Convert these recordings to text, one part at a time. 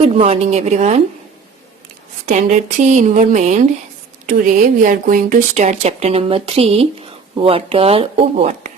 Good morning everyone. Standard 3 Environment. Today we are going to start chapter number 3, Water O Water.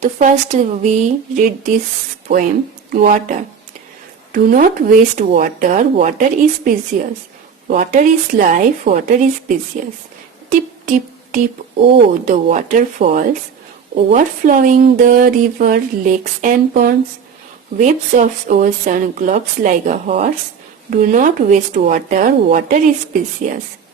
So first we read this poem, Water. Do not waste water, water is precious. Water is life, water is precious. Tip, tip, tip, oh the water falls, overflowing the river, lakes and ponds. Waves of ocean globs like a horse. Do not waste water, water is precious.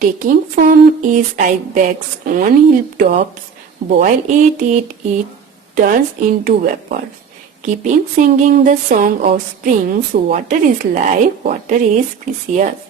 Taking from his icebergs on hilltops, boil it turns into vapors. Keeping singing the song of springs, water is life, water is precious.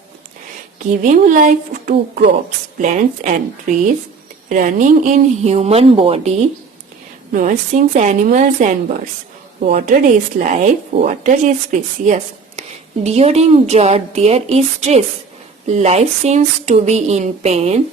Giving life to crops, plants and trees, running in human body, nourishing animals and birds. Water is life, water is precious. During drought there is stress. Life seems to be in pain.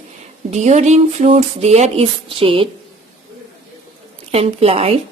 During floods there is dread and flight.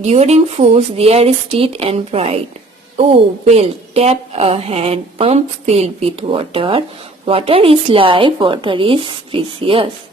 During foods there is street and pride. Oh well, tap a hand pump filled with water. Water is life, water is precious.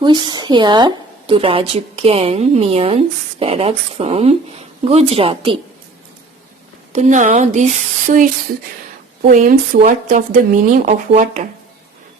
We hear to Raju Khan Mian's paragraphs from Gujarati. So now this sweet poem's worth of the meaning of water.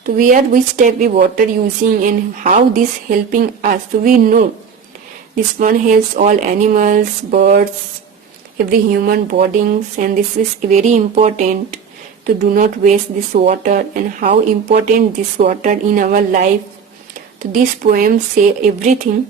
So where which type of water using and how this helping us. So we know this one helps all animals, birds, every human bodies, and this is very important to do not waste this water and how important this water in our life. So this poem say everything.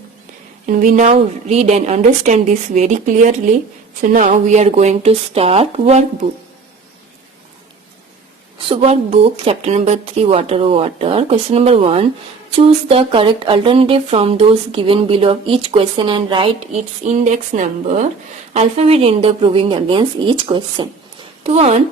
And we now read and understand this very clearly. So now we are going to start workbook. So workbook chapter number 3, Water O Water. Question number 1. Choose the correct alternative from those given below of each question and write its index number, alphabet in the proving against each question. So 1.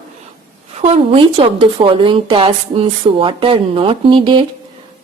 For which of the following tasks is water not needed?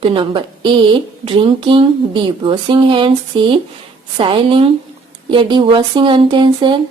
The number A. Drinking, B. Washing hands, C. Sailing, D. Washing utensil.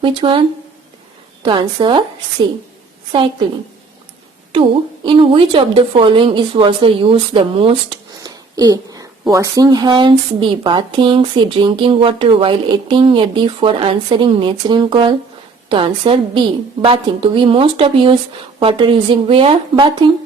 Which one? The answer C. Cycling. 2. In which of the following is water used the most? A. Washing hands, B. Bathing, C. Drinking water while eating, D. For answering nurturing call. The answer B. Bathing. So we most of use water using where? Bathing.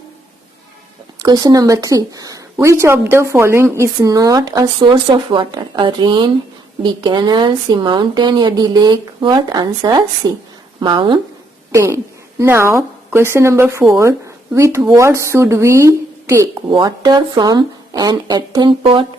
Question number 3. Which of the following is not a source of water? A rain, B. Canal, C. Mountain, D. Lake. What? Answer C. Mountain. Now, question number 4. With what should we take water from an earthen pot?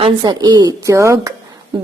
Answer A. Jug,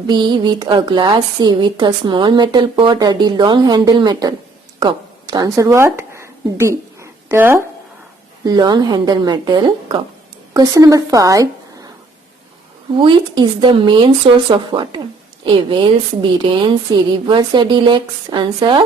B. With a glass, C. With a small metal pot, D. Long handle metal cup. The answer what? D. The long handle metal cup. Question number 5. Which is the main source of water? A. Wells, B. Rain, C. Rivers, D. Lakes. Answer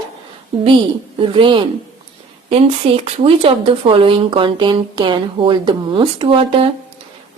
B. Rain. Then 6. Which of the following content can hold the most water?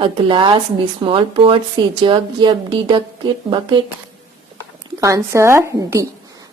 A glass, B. Small pot, C. Jug, D. Bucket. Answer D.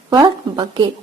What? Bucket.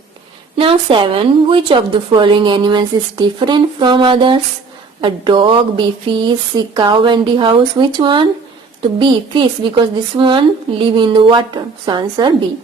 Now 7. Which of the following animals is different from others? A dog, B. Fish, C. Cow and D. House. Which one? To B. Fish, because this one live in the water. So answer B.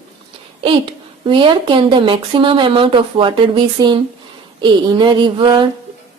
8. Where can the maximum amount of water be seen? A. In a river,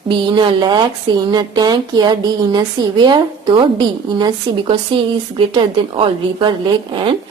B. In a lake, C. In a tank, D. In a sea. Where? So D. In a sea, because sea is greater than all river, lake and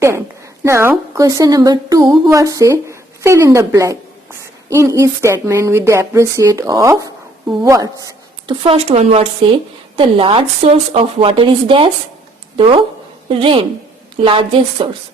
tank. Now question number 2. What say? Fill in the blanks in each statement with the appropriate of words. The first one, what say? The large source of water is dash? The rain, largest source.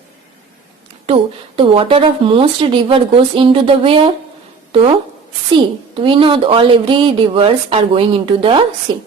2. The water of most river goes into the where? The sea. We know every rivers are going into the sea.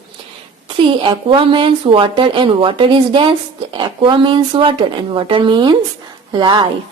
3. Aqua means water and water is dash? Aqua means water and water means life.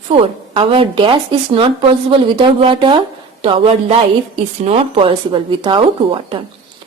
4. Our dash is not possible without water. So our life is not possible without water.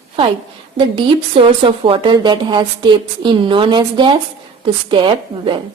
5. The deep source of water that has steps is known as dash? The step well.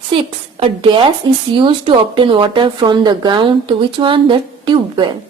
6. A dash is used to obtain water from the ground. To which one? The tube well.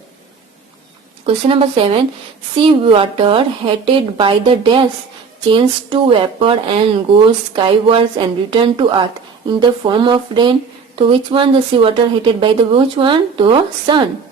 Question number 7. Sea water heated by the dash changes to vapor and goes skywards and return to earth in the form of rain. So which one? The sea water heated by the which one? The sun.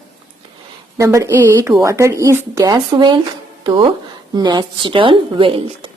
Number 8. Water is gas wealth to natural wealth.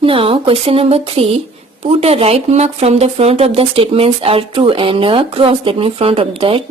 Now question number 3. Put a right mark from the front of the statements are true and a cross that means front of that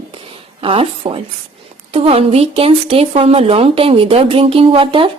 are false. So 1. We can stay for a long time without drinking water.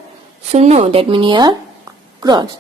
So no, that means here cross.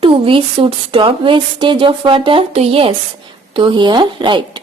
2. We should stop wastage of water. So yes. So here right.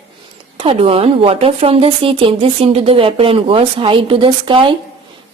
Third one. Water from the sea changes into the vapor and goes high to the sky.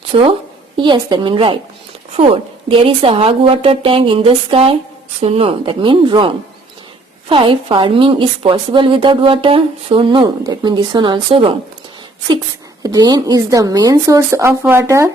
So yes, that means right. 4. There is a hug water tank in the sky. So no, that means wrong. 5. Farming is possible without water. So no, that means this one also wrong. 6. Rain is the main source of water.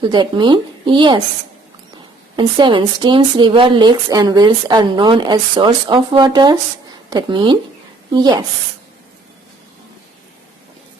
So that means yes. And 7. Streams, river, lakes and wells are known as source of waters. That means yes.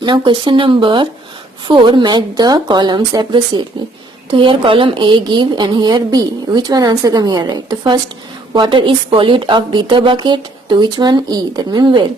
Now question number 4. Match the columns appropriately. So here column A give and here B. Which one answer come here right? The first, water is polluted up with a bucket. So which one? E. That means well.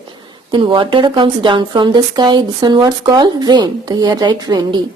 Then water comes down from the sky. This one what's called? Rain. So here write rain. D.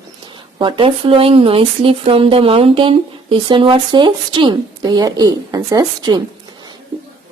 Water flowing noisily from the mountain. This one what say? Stream. So here A. Answer stream.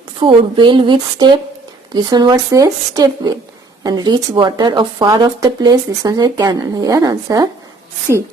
Food well with step. This one what say? Step well. And reach water of far off the place. This one say canal. Here answer C.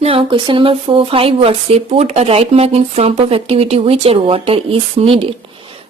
Now question number 5 words say put a right mark in front of activity which or water is needed.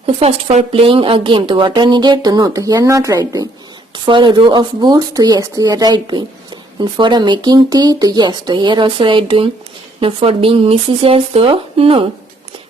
So first for playing a game the water needed to no, to here not right doing. For a row of boots to yes, to here right doing. And for a making tea to yes, to here also right doing. Now for being musicians to no.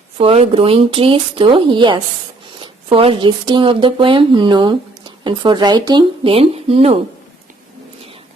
For growing trees to yes. For listing of the poem no. And for writing then no.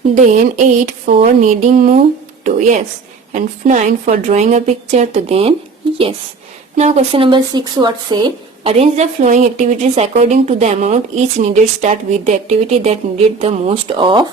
Then 8 for needing move to yes. And 9 for drawing a picture to then yes. Now question number 6 what say? Arrange the following activities according to the amount each needed. Start with the activity that needed the most of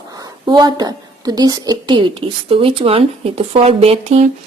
water. To these activities. So which one? For bathing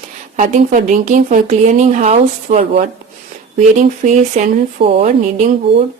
for drinking, for cleaning house, for what? Wearing fish and for kneading wood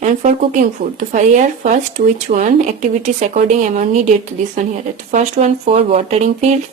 and for cooking food. So here first which one? Activities according amount needed to this one here. The first one for watering fields.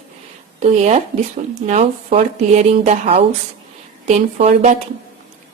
So here this one. Now for clearing the house. Then for bathing.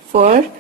For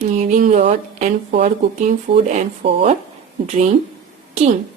kneading rod and for cooking food and for drinking.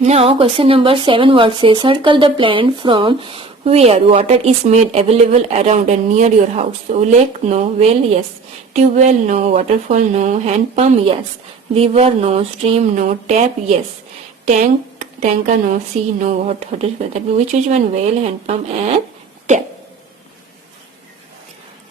Now question number 7 word says circle the plant from where water is made available around and near your house. So lake no, well yes, tube well no, waterfall no, hand pump yes, river no, stream no, tap yes, tanker no, sea no, water. That means which one? Well, hand pump and tap.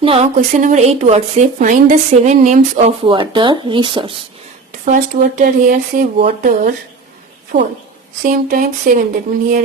Now question number 8 word say find the 7 names of water resource. The first water here say waterfall. Same time 7. That means here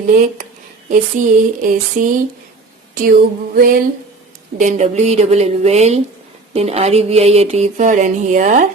lake, AC, tube well, then WELL well, then REVIA river and here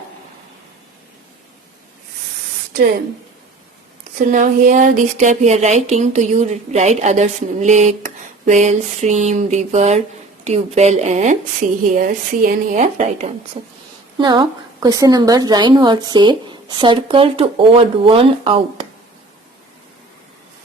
stream. So now here this step here writing to you write others name lake, well, stream, river, tube well and sea here C and here right answer. Now question number 9 word say circle to odd one out.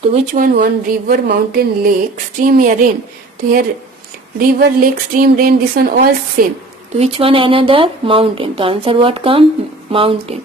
To which one? One river, mountain, lake, stream या rain. तो here river, lake, stream, rain this one all same. To which one? Another mountain. तो answer what come? Mountain.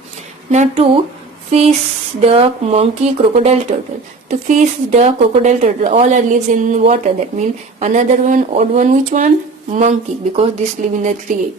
Now 2 fish, duck, monkey, crocodile, turtle. To fish, duck, crocodile, turtle all are lives in water. That means another one odd one which one? Monkey because this live in the tree.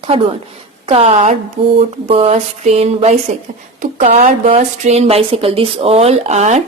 Third one car, boat, bus, train, bicycle. To car, bus, train, bicycle these all are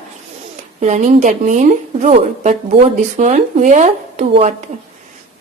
running that mean road but boat this one where? To water.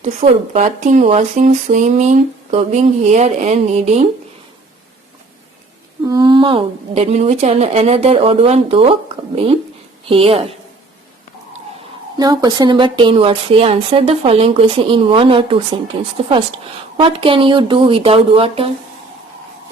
To for bathing, washing, swimming, rubbing hair and kneading mouth. That mean which another odd one though coming hair. Now question number 10 words say answer the following question in 1 or 2 sentences. The first, what can you do without water?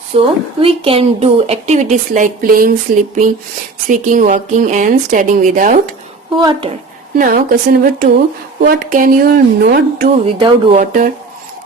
So we can do activities like playing, sleeping, speaking, walking and studying without water. Now question number 2. What can you not do without water?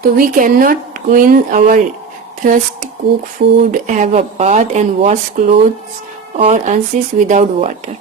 So we cannot quench our thirst, cook food, have a bath and wash clothes or uncease without water.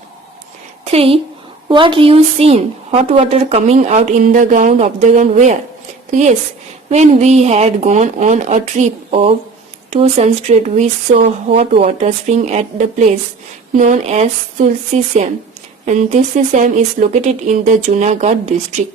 3. What you seen? Hot water coming out in the ground of the ground where? So yes, when we had gone on a trip of to Sunstrait, we saw hot water spring at the place known as Tulsi Sam, and Tulsi Sam is located in the Junagadh district.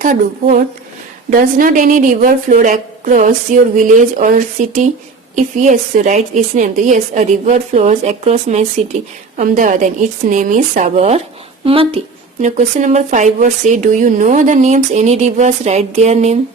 Third, fourth, does not any river flow across your village or city? If yes, write its name. Yes, a river flows across my city, Ahmedabad, and its name is Sabarmati. Now question number 5 or 6, do you know the names any rivers? Write their name.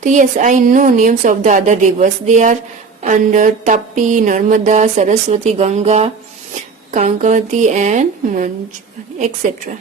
So yes, I know names of the other rivers. They are under Tapi, Narmada, Saraswati, Ganga, Kankavati and Manjubani, etc.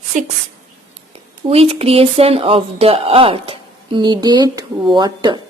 6. Which creation of the earth needed water?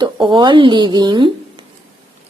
So all living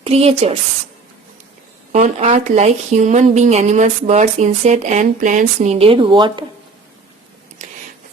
creatures on earth like human beings, animals, birds, insects and plants needed water.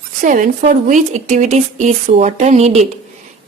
7. For which activities is water needed?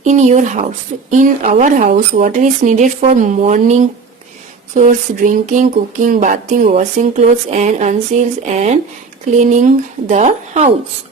In your house. In our house, water is needed for morning source, drinking, cooking, bathing, washing clothes and unseals and cleaning the house.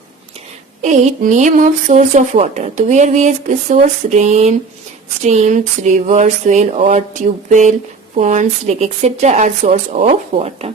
8. Name of source of water. So where we have source, rain, streams, rivers, well or tube well, ponds, lake, etc. are source of water.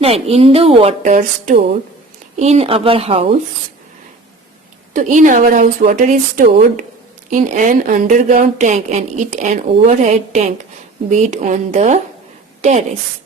9. In the water stored in our house. So in our house, water is stored in an underground tank and it an overhead tank built on the terrace.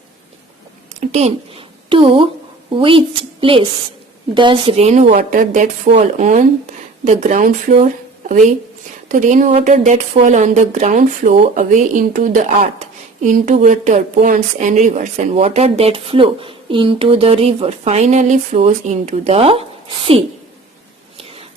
10. To which place does rainwater that fall on the ground floor away? The rainwater that fall on the ground flow away into the earth, into gutter, ponds and rivers, and water that flow into the river finally flows into the sea.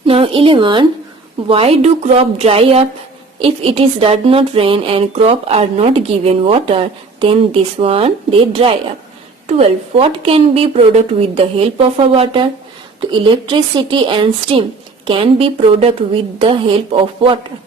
Now 11. Why do crop dry up? If it is does not rain and crop are not given water, then this one they dry up. 12. What can be produced with the help of a water? The electricity and steam can be produced with the help of water.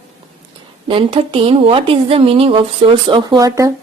Then 13. What is the meaning of source of water?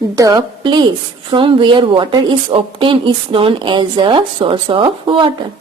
The place from where water is obtained is known as a source of water.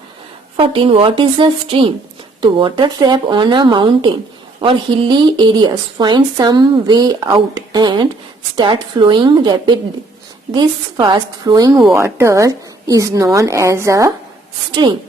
14. What is a stream? The water trap on a mountain or hilly areas find some way out and start flowing rapidly. This fast flowing water is known as a stream.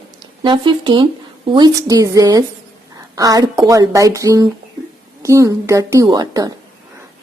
Now 15. Which diseases are called by drinking dirty water?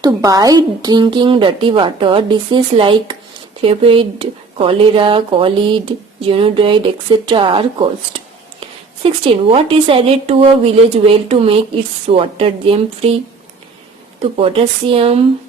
So by drinking dirty water, diseases like typhoid, cholera, cholid, gonorrhea, etc. are caused. 16. What is added to a village well to make its water germ free? To potassium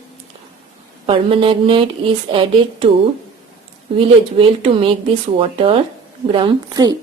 permanganate is added to village well to make this water germ free.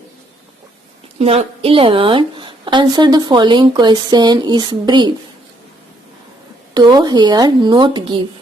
Now 11. Answer the following question is brief. So here note give.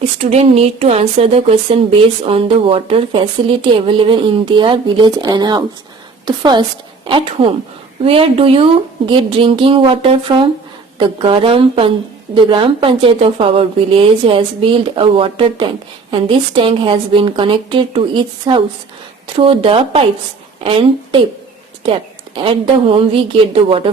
The student need to answer the question based on the water facility available in their village and house. The first, at home, where do you get drinking water from? The Gram Panchayat of our village has built a water tank and this tank has been connected to its house through the pipes and tap. At the home we get the water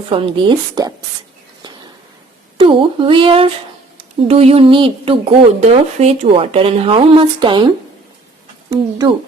from these taps. 2. Where do you need to go to fetch water and how much time do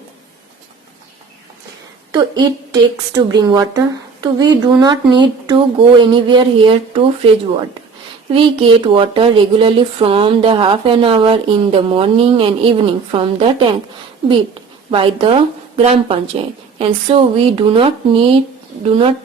it takes to bring water? So we do not need to go anywhere here to fetch water. We get water regularly from the half an hour in the morning and evening from the tank built by the Gram Panchayat, and so we do not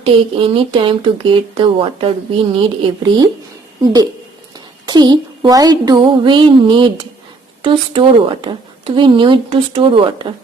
take any time to get the water we need every day. 3. Why do we need to store water? So we need to store water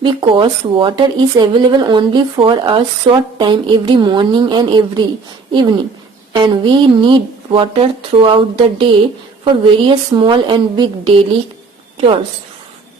because water is available only for a short time every morning and every evening. and we need water throughout the day for various small and big daily chores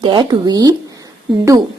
that we do.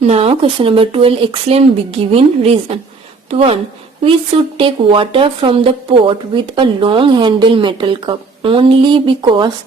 Now question number 12, explain given reason. 1. We should take water from the pot with a long handle metal cup only because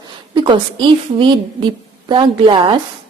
if we dip a glass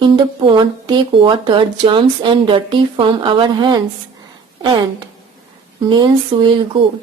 in the pond, take water, germs and dirty from our hands and nails will go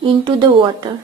into the water.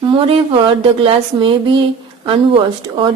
Moreover, the glass may be unwashed or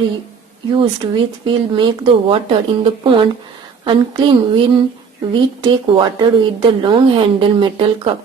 used which will make the water in the pond unclean when we take water with the long handle metal cup.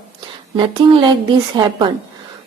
Nothing like this happened.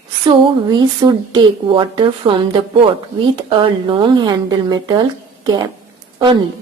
So we should take water from the pot with a long handle metal cap only.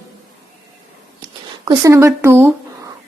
Question number 2.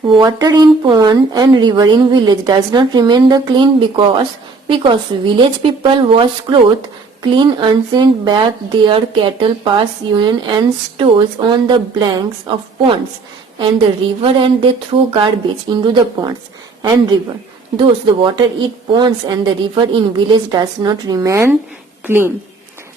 Water in pond and river in village does not remain the clean because village people wash clothes, clean unseen bath their cattle, pass urine and stools on the banks of ponds and the river, and they throw garbage into the ponds and river. Thus the water in ponds and the river in village does not remain clean.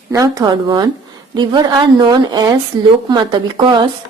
Now third one. River are known as Lokmata because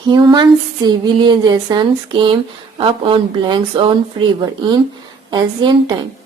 human civilizations came up on banks of river in ancient time.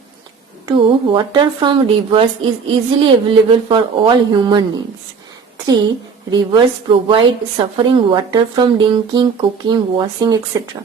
2. Water from rivers is easily available for all human needs. 3. Rivers provide suffering water from drinking, cooking, washing, etc.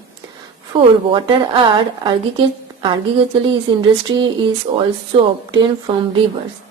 4. Water are agricultural industry is also obtained from rivers.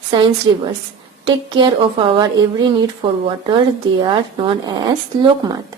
Science rivers take care of our every need for water. They are known as Lokmata.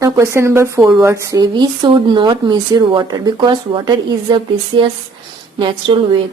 Now question number 4, what say? We should not misuse water because water is a precious natural way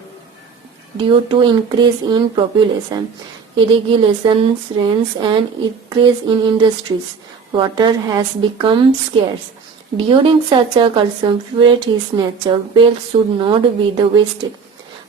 due to increase in population, irrigation, rains and increase in industries. Water has become scarce. During such a consumptive his nature well should not be wasted.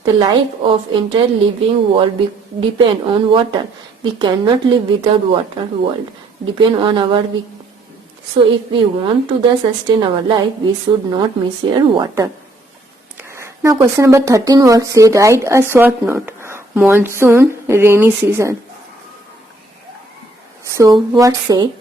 The life of entire living world depend on water. We cannot live without water. World depend on our so if we want to sustain our life, we should not misuse water. Now question number 13 was say write a short note. Monsoon, rainy season. So what say?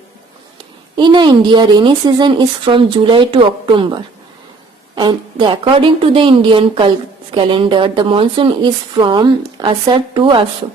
In India, rainy season is from July to October. And according to the Indian calendar, the monsoon is from Ashad to Asho.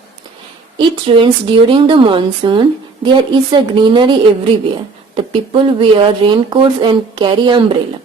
It rains during the monsoon. There is a greenery everywhere. The people wear raincoats and carry umbrella.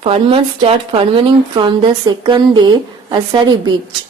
Farmers start farming from the second day, Ashari beach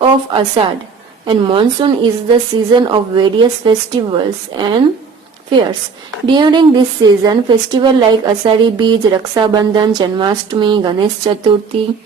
of Ashad, and monsoon is the season of various festivals and fairs. During this season, festivals like Ashari Beej, Raksha Bandhan, Janmashtami, Ganesh Chaturthi,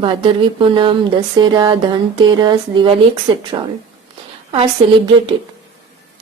Bhadarvi Punam, Dasera, Dhanteras, Diwali, etc. are celebrated.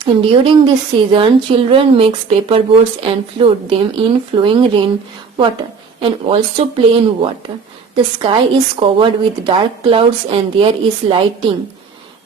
And during this season, children make paper boats and float them in flowing rain water and also play in water. The sky is covered with dark clouds and there is lighting.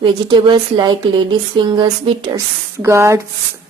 Vegetables like ladies' fingers, bitters, gourds,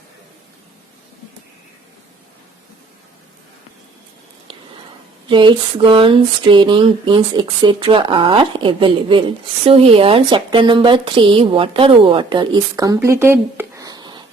rice, corns, training, beans, etc. are available. So here chapter number 3, water is completed.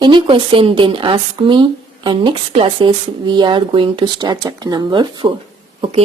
Any question then ask me, and next classes we are going to start chapter number 4. Okay.